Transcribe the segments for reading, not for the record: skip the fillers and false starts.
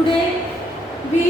Today we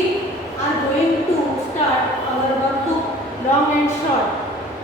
are going to start our workbook long and short,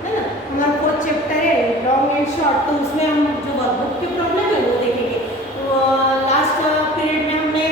है ना। हमारा 4th chapter है long and short, तो उसमें हम जो वर्कबुक की प्रॉब्लम है वो देखेंगे। तो लास्ट पीरियड में हमने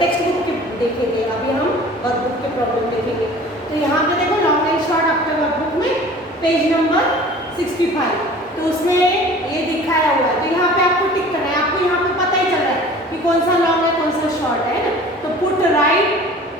टेक्स्ट बुक के देखे थे, अभी हम वर्कबुक के प्रॉब्लम देखेंगे। तो यहाँ पे देखो लॉन्ग एंड शॉर्ट आपके वर्कबुक में पेज नंबर 65, तो उसमें ये दिखाया हुआ है। तो यहाँ पे आपको टिक करना है, आपको यहाँ पे पता ही चल रहा है कि कौन सा लॉन्ग है कौन सा शॉर्ट है ना। तो put right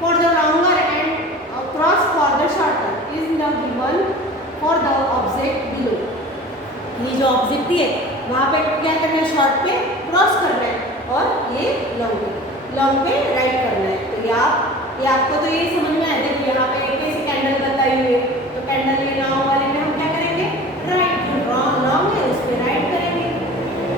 for the longer and cross for the shorter is the given for the object below. ये जो ऑब्जेक्ट है वहाँ पे क्या करना है, शॉर्ट पे क्रॉस करना है और ये लॉन्ग पे राइट करना है। तो ये आपको तो ये समझ में आया। देखिए यहाँ पे कैसे कैंडल बताई हुई है, तो कैंडल ये लॉन्ग वाले में हम क्या करेंगे, राइट। जो लॉन्ग है उस पर राइट करेंगे,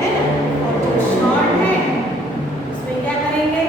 है ना। और जो शॉर्ट है उसमें क्या करेंगे,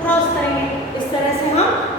क्रॉस करेंगे। इस तरह से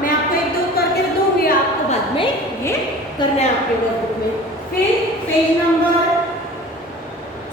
मैं आपको एक दो करके दूंगी, आपको बाद में ये करना है आपके वर्कबुक में। फिर पेज नंबर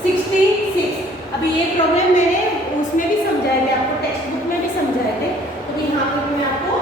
66, अभी ये प्रॉब्लम मैंने उसमें भी समझाए थे, आपको टेक्स्ट बुक में भी समझाए थे, तो यहाँ पे मैं आपको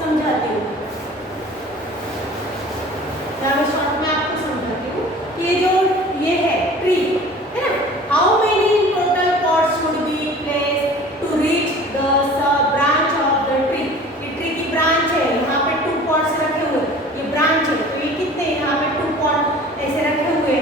समझाती हूँ। मैं शॉर्ट में आपको समझाती हूँ। ये जो ये है ट्री, है ना। How many total pots should be place to reach the branch of the tree. ये ट्री की ब्रांच है, यहाँ पे 2 पॉट्स रखे हुए, ये ब्रांच है। तो ये कितने, यहाँ पे 2 पॉट ऐसे रखे हुए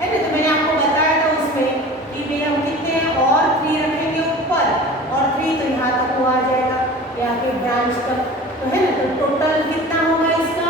है ना। तो मैंने आपको बताया था उसमें कि भाई हम कितने और 3 रखेंगे ऊपर, और 3 तो यहाँ तक वो आ जाएगा, यहाँ के ब्रांच तक, तो है ना। तो टोटल कितना होगा इसका,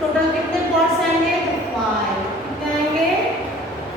टोटल कितने पॉट्स आएंगे, तो 5। कितने आएंगे,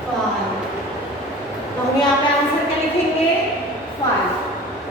5। तो हम यहाँ पे आंसर क्या लिखेंगे, 5,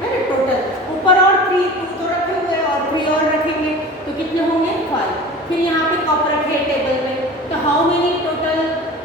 है ना। टोटल ऊपर और 3, 2 तो रखे हुए और 3 और रखेंगे, तो कितने होंगे, 5। फिर यहाँ पे कप रखे टेबल में, तो how many total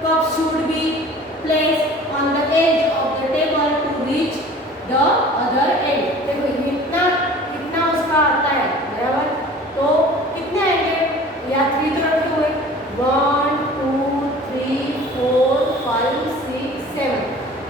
cups should be place on the edge of the table to reach the other end. देखो कितना उसका आता है, बराबर। तो कितने आएंगे, या 3 तो रखे हुए, 1 2 3 4 5 6 7,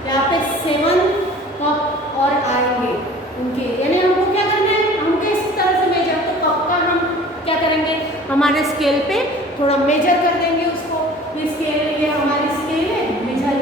यहाँ पे 7 कप और आएंगे उनके। यानी हमको क्या करना है, हमको इस तरह से मेजर, तो कप का हम क्या करेंगे, हमारे स्केल पे थोड़ा मेजर कर देंगे उसको। ये स्केल, ये हमारी स्केल है, मेजर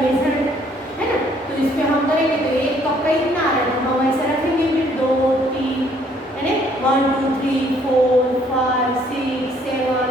है ना। तो इस पे हम करेंगे, तो एक कप का इतना आ रहा है, तो हम ऐसे रखेंगे, फिर 2 3, यानी 1 2 3 4 5 6 7,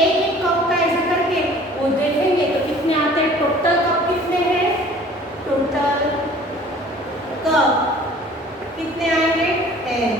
एक कप का ऐसा करके वो देखेंगे तो कितने आते हैं। टोटल कप कितने हैं, टोटल कप कितने आएंगे, 10।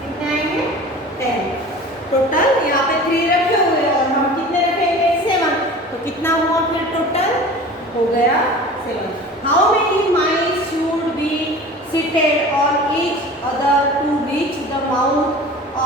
कितने आएंगे, 10 टोटल। यहाँ पे 3 रखे हुए और हम कितने रखेंगे, 7, तो कितना हुआ फिर टोटल, हो गया 7। How many mice should be seated on each other to reach the mouth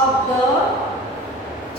of the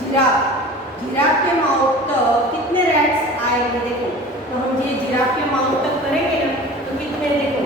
giraffe. Giraffe के माउथ तक कितने रैट्स आएंगे, देखो। तो हम ये जिराफ के माउथ तक करेंगे ना, तो कितने, देखो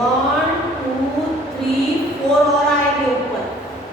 1 2 3 4 और आएंगे ऊपर,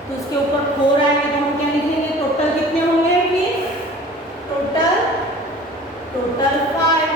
तो उसके ऊपर 4 आएंगे, तो हम क्या लिखेंगे, टोटल कितने होंगे, फिर टोटल 5,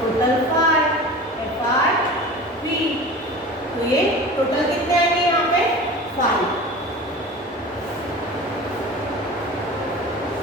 टोटल 5 3। तो ये टोटल कितने आएंगे यहाँ पे, 5।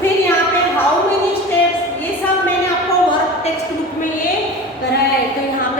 फिर यहाँ पे हाउ मेनी स्टेप्स, ये सब मैंने आपको वर्क टेक्स्ट बुक में ये कराया है। तो यहाँ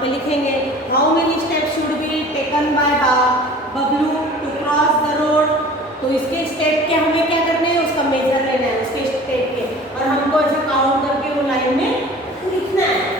पे लिखेंगे how many steps should be taken by Bablu to cross the road. तो इसके स्टेप के हमें क्या करना है, उसका मेजर लेना है, उसके स्टेप के, और हमको ऐसा काउंट करके वो लाइन में लिखना है।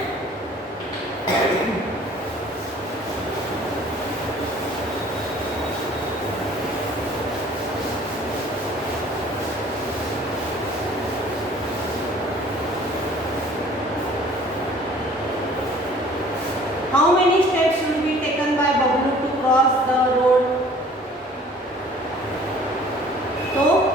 How many steps should be taken by Bablu to cross the road?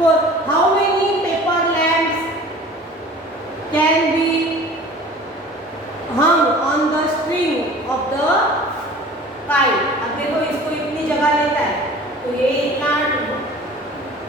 4. How many paper lamps can be hung on the string of the kite? अब देखो इसको इतनी जगह लेता है तो ये इतना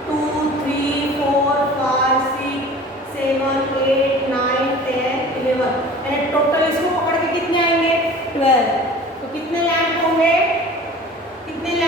2, 3, 4, 5, 6, 7, 8, 9, 10, 11 यानी टोटल इसको पकड़ के कितने आएंगे 12. तो कितने लैंप होंगे 12.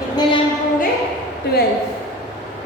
कितने लैंप होंगे 12.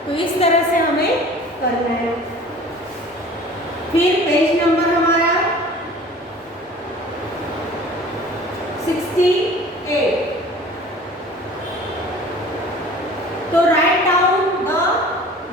तो इस तरह से हमें करना है. फिर पेज नंबर हमारा 68. तो राइट डाउन द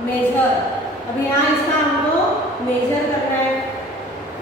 मेजर. अब यहाँ इसका हमको मेजर करना है.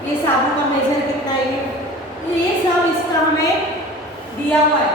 ये साबुन का मेजर कितना है ये सब इसका हमें दिया हुआ है.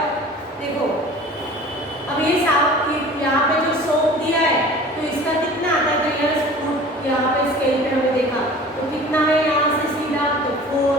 देखो अब ये साबुन यहाँ पे जो सोप दिया है तो इसका कितना आता है तो ये यहाँ पे स्केल पे हमने देखा तो कितना है यहाँ से सीधा तो 4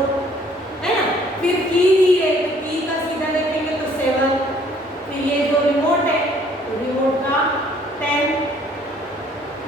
है ना. फिर की दी है तो की का सीधा देखेंगे तो 7. फिर ये जो रिमोट है तो रिमोट का 10.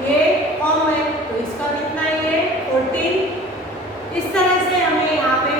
ये कॉम है तो इसका कितना है ये 14. इस तरह से हमें यहाँ पे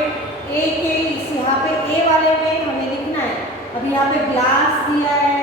ए के यहाँ पे ए वाले में हमें लिखना है. अब यहाँ पे ग्लास दिया है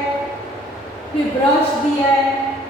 फिर ब्रश दिया है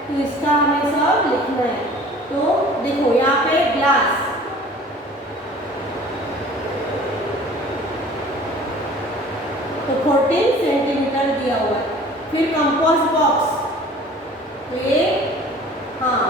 तो इसका हमें सब लिखना है. तो देखो यहाँ पे ग्लास तो 14 सेंटीमीटर दिया हुआ है. फिर कंपोस्ट बॉक्स तो ये हाँ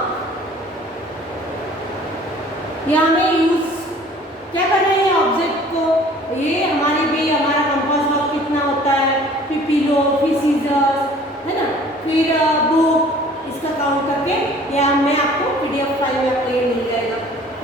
ये हमें यूज क्या कर रहे हैं ऑब्जेक्ट को. ये हमारे भी हमारा कंपोस्ट बॉक्स कितना होता है. फिर पिलो फिर सीजर्स है ना. फिर बुक इसका काउंट करके या मैं आपको PDF फाइल में आपको ये मिल जाएगा.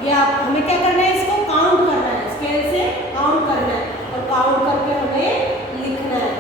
ये आप हमें क्या करना है इसको काउंट करना है. स्केल से काउंट करना है और काउंट करके हमें लिखना है.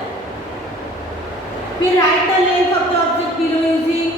फिर write the length of the object below using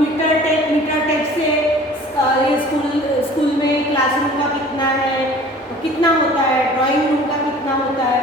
metre tape से ये स्कूल में क्लासरूम का कितना है कितना होता है ड्राइंग रूम का कितना होता है.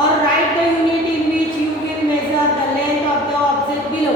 और right the unit in which you will measure the length of the object below.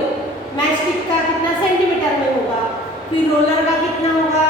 Match stick का कितना सेंटीमीटर में होगा. फिर रोलर का कितना होगा.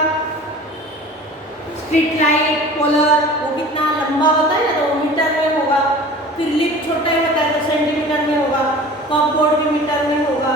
स्ट्रीट लाइट पोलर वो कितना लंबा होता है ना तो वो मीटर में होगा. फिर लिफ्ट छोटा होता है तो सेंटीमीटर में होगा. कपबोर्ड भी मीटर में होगा.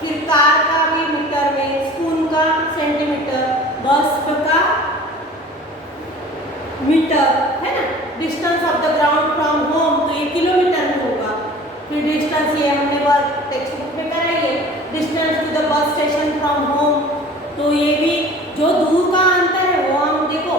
फिर कार का भी मीटर में. स्पून का सेंटीमीटर. बस का मीटर है ना. Distance of the ground from home तो ये किलोमीटर में होगा. फिर डिस्टेंस ये हमने टेक्स्ट बुक में कराई है. Distance to the bus station from home तो ये भी जो दूर का अंतर है वो हम देखो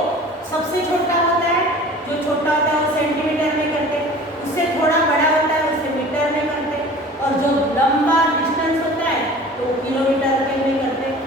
सबसे छोटा होता है. जो छोटा होता है वो सेंटीमीटर में करते हैं. उससे थोड़ा बड़ा होता है उसे मीटर में करते हैं. और जो लंबा डिस्टेंस होता है तो वो किलोमीटर में करते हैं.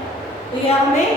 तो ये हमें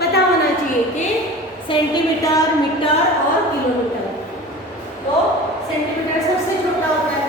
पता होना चाहिए कि सेंटीमीटर मीटर और किलोमीटर. तो सेंटीमीटर सबसे छोटा होता है.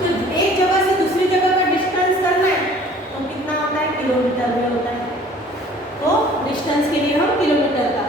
तो एक जगह से दूसरी जगह का डिस्टेंस करना है तो कितना होता है किलोमीटर में होता है. तो डिस्टेंस के लिए हम किलोमीटर का.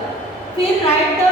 फिर write the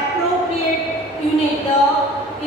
appropriate unit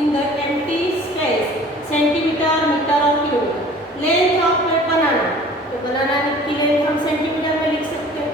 in the empty space centimetre metre और किलोमीटर. लेंथ ऑफ बनाना तो बनाना की लेंथ हम सेंटीमीटर में लिख सकते हैं.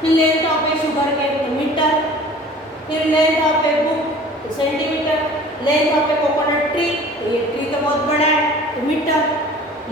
फिर length of a sugar cane तो मीटर. फिर लेंथ ऑफ ए बुक तो centimetre. Length of a coconut tree तो ये ट्री तो बहुत बड़ा है तो metre.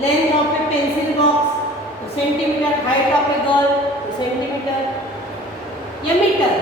Length of a pencil box तो centimetre. Height of a girl तो सेंटीमीटर या metre.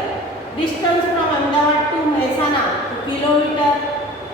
Distance from Ahmedabad to Mehsana तो kilometre.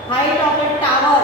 Height of a tower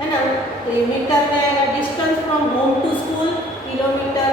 है ना तो ये मीटर में आएगा. Distance from home to school kilometre.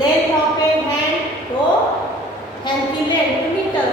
Length of A hand तो हैंड की लेंथ मीटर.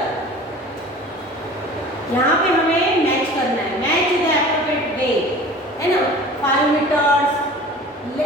यहाँ पे हमें मैच करना है. मैच द एप्रोप्रिएट वे है ना. 5 मीटर्स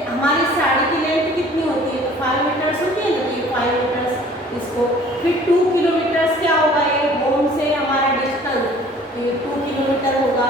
हमारी साड़ी की लेंथ कितनी होती है तो 5 मीटर्स होती है ना तो ये 5 मीटर्स इसको. फिर 2 किलोमीटर्स क्या होगा ये होम से हमारा डिस्टेंस तो ये 2 किलोमीटर होगा.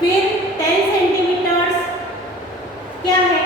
फिर 10 सेंटीमीटर्स क्या है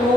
तो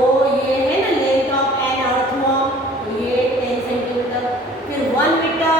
ये है ना लेंथ ऑफ एन अर्थवर्म तो ये 10 सेंटीमीटर. फिर 1 मीटर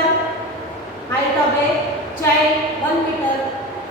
चाइल्ड 1 मीटर।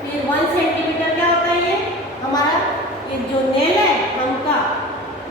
फिर 1 सेंटीमीटर क्या होता है, ये हमारा ये जो नेल है हम का,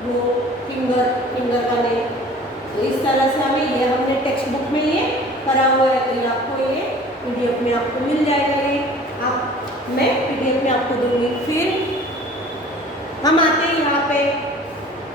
वो फिंगर का नेल। तो इस तरह से हमें ये हमने टेक्स्ट बुक में ये करा हुआ है, तो ये आपको ये पीडीएफ में आपको मिल जाएगा। ये मैं पीडीएफ में आपको दूंगी। फिर हम आते हैं यहाँ पे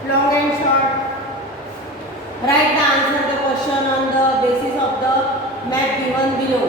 long and short. Right the answer the question on the basis of the map given below.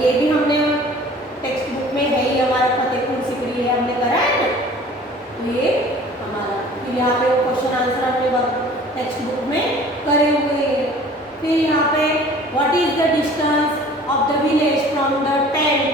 ये भी हमने टेक्स्ट बुक में है, ये हमारा फतेहपुर सिकरी है, हमने करा है ना, तो ये हमारा। फिर यहाँ पे वो क्वेश्चन आंसर हमने टेक्स्ट बुक में करे हुए हैं। फिर यहाँ पे what is the distance of the village from the tent.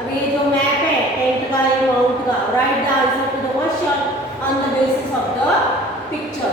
अब ये जो मैप है टेंट का, ये माउंट का, write the answer to the question on the basis of the picture.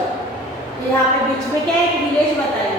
यहाँ पे बीच में क्या है, एक विलेज बताया,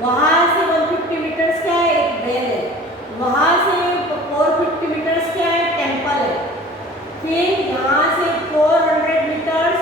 वहाँ से 150 मीटर्स क्या है, एक बेल है, वहाँ से 450 मीटर्स क्या है, टेम्पल है। फिर यहाँ से 400 मीटर्स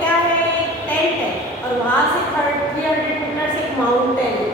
क्या है, एक टेंट है, और वहाँ से 300 मीटर्स एक माउंटेन है।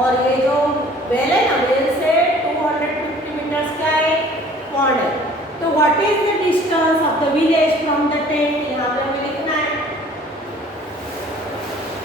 और ये जो बेल है ना, बेल से 250 मीटर्स क्या है, पॉन्ड है। तो what is the distance of the village from the tent, यहाँ पे हमें लिखना है।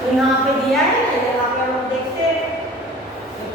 तो यहाँ पे दिया है ना, यहाँ पे हम देखते हैं।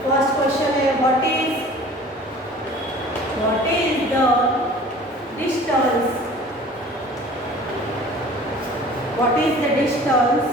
फर्स्ट क्वेश्चन है what is the distance, what is the distance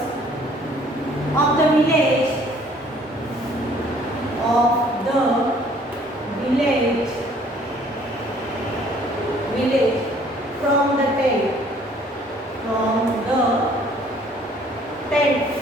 of the village from the tent।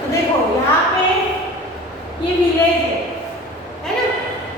तो देखो यहाँ पे ये विलेज है ना,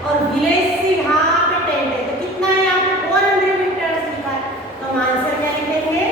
और विलेज से यहाँ पे टेंट है, तो कितना है यहाँ पे 400 मीटर्स लिखा है। तो हम आंसर क्या लिखेंगे,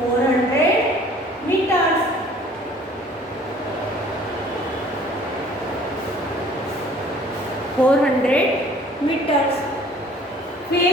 400 मीटर्स। फिर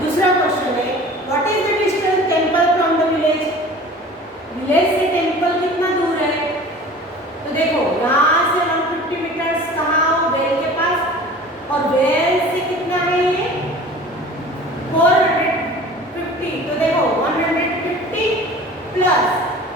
दूसरा क्वेश्चन है what is the distance temple from the village. Village से टेंपल कितना दूर है, तो देखो यहाँ से 150 मीटर्स कहाँ, वेल के पास, और वेल से कितना है ये 450। तो देखो 150 प्लस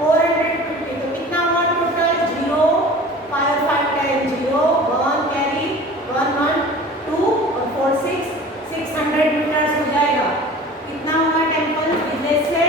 450, तो कितना हुआ टोटल, 0 5 5 10 0 1 कैरी 1 1 2 और 4 6 600 मीटर्स हो जाएगा। कितना होगा टेंपल विलेज से,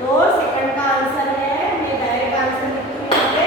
तो सेकंड का आंसर है। मैं डायरेक्ट आंसर लिखती हूँ यहाँ पे,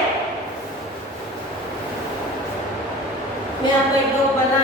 मैं आपको एक दो बना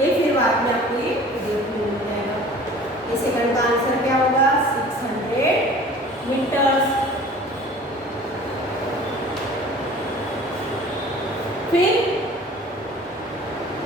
ये, फिर बाद में आपको ये मिल जाएगा। ये सेकंड का आंसर क्या होगा, 600 मीटर्स। फिर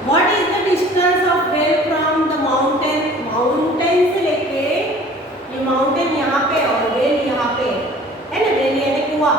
what is the distance of well from the mountain. Mountain से लेके, ये माउंटेन यहाँ पे और वेल यहाँ पे है ना, वेल यानी कुआं,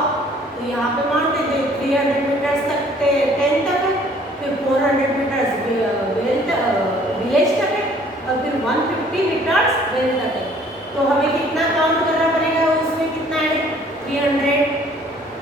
तो यहाँ पे माउंटेन 300 मीटर्स तक टेंट तक है, फिर 400 मीटर्स विलेज तक है, और फिर 150 मीटर्स वेल तक है। तो हमें कितना काउंट करना पड़ेगा, उसमें कितना है 300,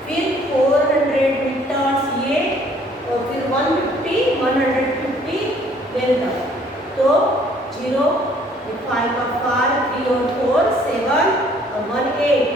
फिर 400 मीटर्स ये, और फिर 150 150 वेल तक। तो 0 5 का 5 3 और 4 7 और 1 8,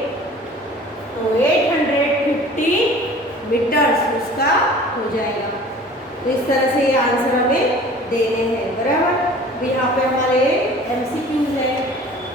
तो 850 मीटर्स उसका हो जाएगा। तो इस तरह से ये आंसर हमें देने हैं, बराबर। अभी यहाँ पे हमारे MCQs है,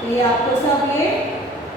तो ये आपको सब ये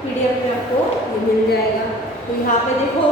PDF में आपको ये मिल जाएगा। तो यहाँ पे देखो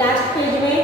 लास्ट पेज में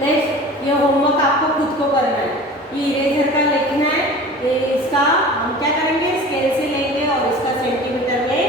नेक्स्ट ये होमवर्क आपको खुद को करना है। ये इरेजर का लिखना है, ये इसका हम क्या करेंगे, स्केल से लेंगे और इसका सेंटीमीटर में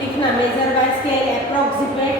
लिखना, measure by scale, approximate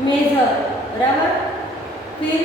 measure, बराबर। फिर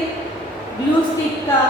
ग्लू स्टिक का,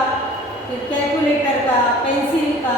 फिर कैलकुलेटर का, पेंसिल का,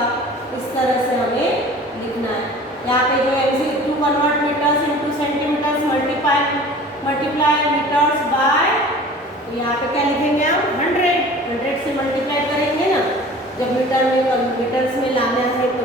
इस तरह से हमें लिखना है। यहाँ पे जो MCQ to convert metres into centimetres, multiply metres by, तो यहाँ पे क्या लिखेंगे हम 100 से मल्टीप्लाई करेंगे ना, जब मीटर्स में लाना है तो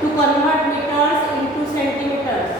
to convert metres into centimetres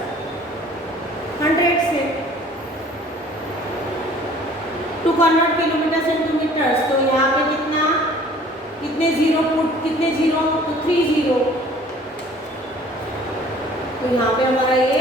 100 से, to convert kilometres into metres, तो यहाँ पे कितने जीरो तो 3 जीरो। तो यहाँ पे हमारा ये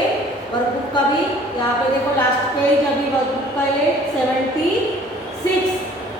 वर्कबुक का भी, यहाँ पे देखो लास्ट पेज अभी वर्कबुक का ये 76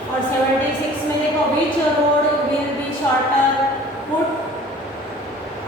और 76 में देखो विच road will be shorter put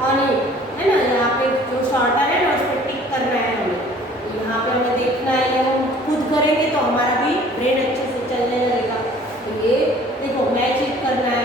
on it, है ना। यहाँ पे जो शॉर्टर है ना उस पर टिक करना है हमें। तो यहाँ पे हमें देखना है, ये हम खुद करेंगे तो हमारा भी ब्रेन अच्छे से चलने लगेगा। तो ये देखो मैच करना है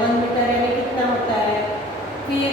1 मीटर यानी कितना होता है, फिर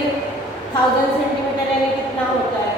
1000 सेंटीमीटर यानी कितना होता है,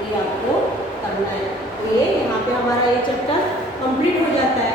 ये आपको करना है। तो ये यहाँ पे हमारा ये चैप्टर कंप्लीट हो जाता है।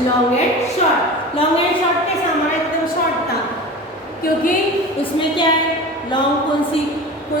Long and short, long and short कैसे, हमारा एकदम शॉर्ट था क्योंकि उसमें क्या है, लॉन्ग कौन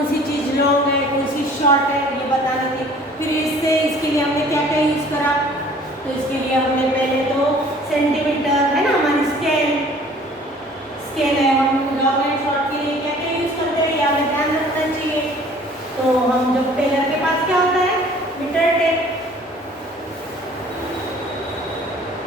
सी चीज़ लॉन्ग है, कौन सी शॉर्ट है, ये बतानी थी। फिर इसके लिए हमने क्या क्या यूज़ करा, तो इसके लिए हमने पहले तो सेंटीमीटर है ना, हमारी स्केल है। हम लॉन्ग एंड शॉर्ट के लिए क्या क्या यूज़ करते हैं, ये हमें ध्यान रखना चाहिए। तो हम जब टेलर के पास क्या होता है, मीटर टेप,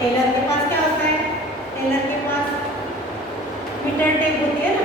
टेलर के पास क्या होता है, टेलर के पास मीटर टेप होती है ना।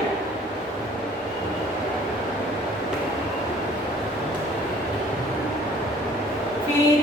फिर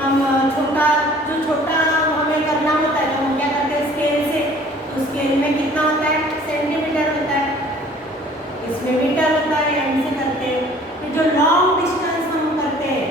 हम छोटा हमें करना होता है तो हम क्या करते हैं, स्केल से। तो स्केल में कितना होता है, सेंटीमीटर होता है, इसमें मीटर होता है, एंड से करते हैं। फिर जो लॉन्ग डिस्टेंस हम करते हैं,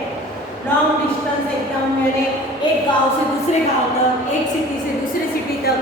लॉन्ग डिस्टेंस एकदम मैंने एक गांव से दूसरे गांव तक, एक सिटी से दूसरी सिटी तक,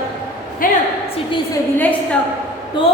है ना, सिटी से विलेज तक, तो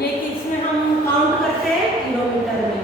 ये किसमें हम काउंट करते हैं, किलोमीटर में,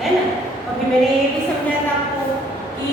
है ना। अभी मैंने ये भी समझाया था आपको कि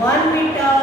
1 metre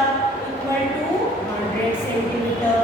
equal to 100 centimetre,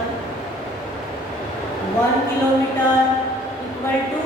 1 kilometre equal to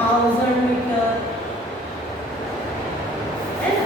1000 metre, है ना।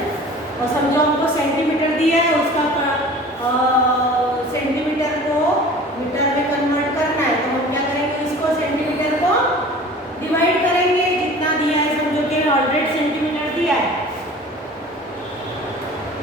और समझो हमको सेंटीमीटर दिया है, उसका सेंटीमीटर को मीटर में कन्वर्ट करना है, तो हम क्या करेंगे, इसको सेंटीमीटर को डिवाइड करेंगे, जितना दिया है, समझो कि 100 सेंटीमीटर दिया है,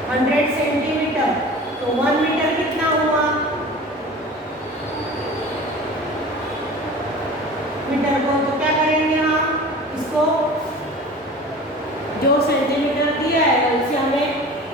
100 सेंटीमीटर, तो 1 मीटर कितना हुआ, मीटर को तो क्या करेंगे हम, इसको जो सेंटीमीटर दिया है उसे हमें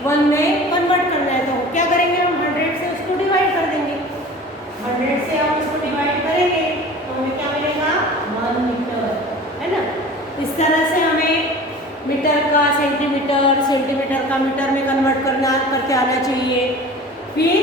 1 में कन्वर्ट करना है, तो क्या करेंगे हम 100 से उसको डिवाइड कर देंगे। 100 से हम उसको डिवाइड करेंगे तो हमें क्या मिलेगा, 1 मीटर, है ना। इस तरह से हमें मीटर का सेंटीमीटर, सेंटीमीटर का मीटर में कन्वर्ट करते आना चाहिए। फिर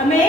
हमें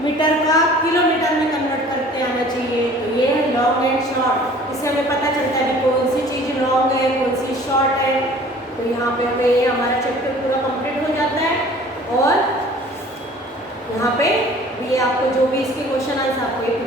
मीटर का किलोमीटर में कन्वर्ट करते आना चाहिए। तो ये है लॉन्ग एंड शॉर्ट, इससे हमें पता चलता है कि कौन सी चीज़ लॉन्ग है, कौन सी शॉर्ट है। तो यहाँ पे हमें ये हमारा चैप्टर पूरा कंप्लीट हो जाता है। और यहाँ पे ये आपको जो भी इसके क्वेश्चन आंसर आपको एक